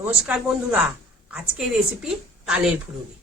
নমস্কার বন্ধুরা, আজকের রেসিপি তালের ফুলুরি।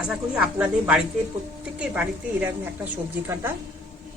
আশা করি আপনাদের বাড়িতে প্রত্যেকের বাড়িতে এরকম একটা সবজি কাটা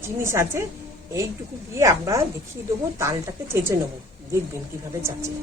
জিনিস আছে। এইটুকু দিয়ে আমরা দেখিয়ে দেবো তালটাকে চেঁচে নেবো। দেখবেন কিভাবে চাচে।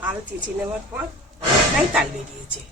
তাল চেঁচে নেওয়ার পর অনেকটাই তাল বেরিয়েছে।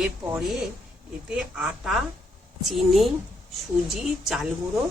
এরপরে এতে আটা, চিনি, সুজি, চাল গুঁড়ো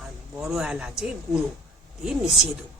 আর বড় এলাচের গুঁড়ো দিয়ে মিশিয়ে দেবো।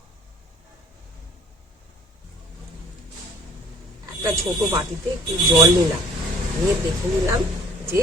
একটা ছোট বাটিতে একটু জল নিলাম, নিয়ে দেখে নিলাম যে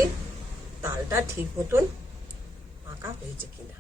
তালটা ঠিক মতন মাখা হয়েছে কিনা।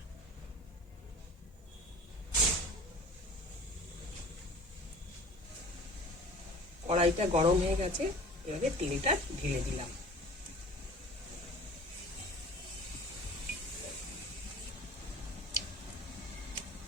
কড়াইটা গরম হয়ে গেছে, এভাবে তেলটা ঢেলে দিলাম।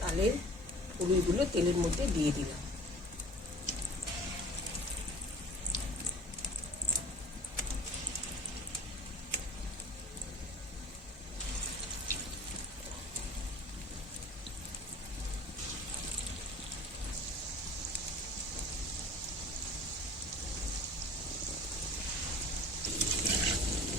তালের ফুলগুলো তেলের মধ্যে দিয়ে দিলাম।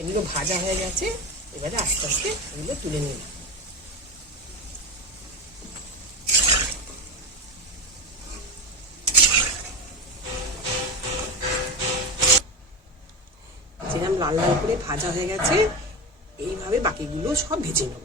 এগুলো ভাজা হয়ে গেছে, এবারে আস্তে আস্তে এগুলো তুলে নিলাম। যেরকম লাল লাল করে ভাজা হয়ে গেছে, এইভাবে বাকিগুলো সব ভেজে নেব।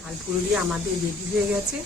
তাল ফুলুরি আমাদের রেডি হয়ে গেছে।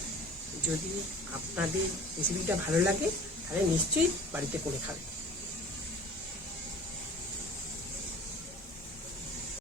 যদি আপনাদের রেসিপিটা ভালো লাগে তাহলে নিশ্চয়ই বাড়িতে করে খাবেন।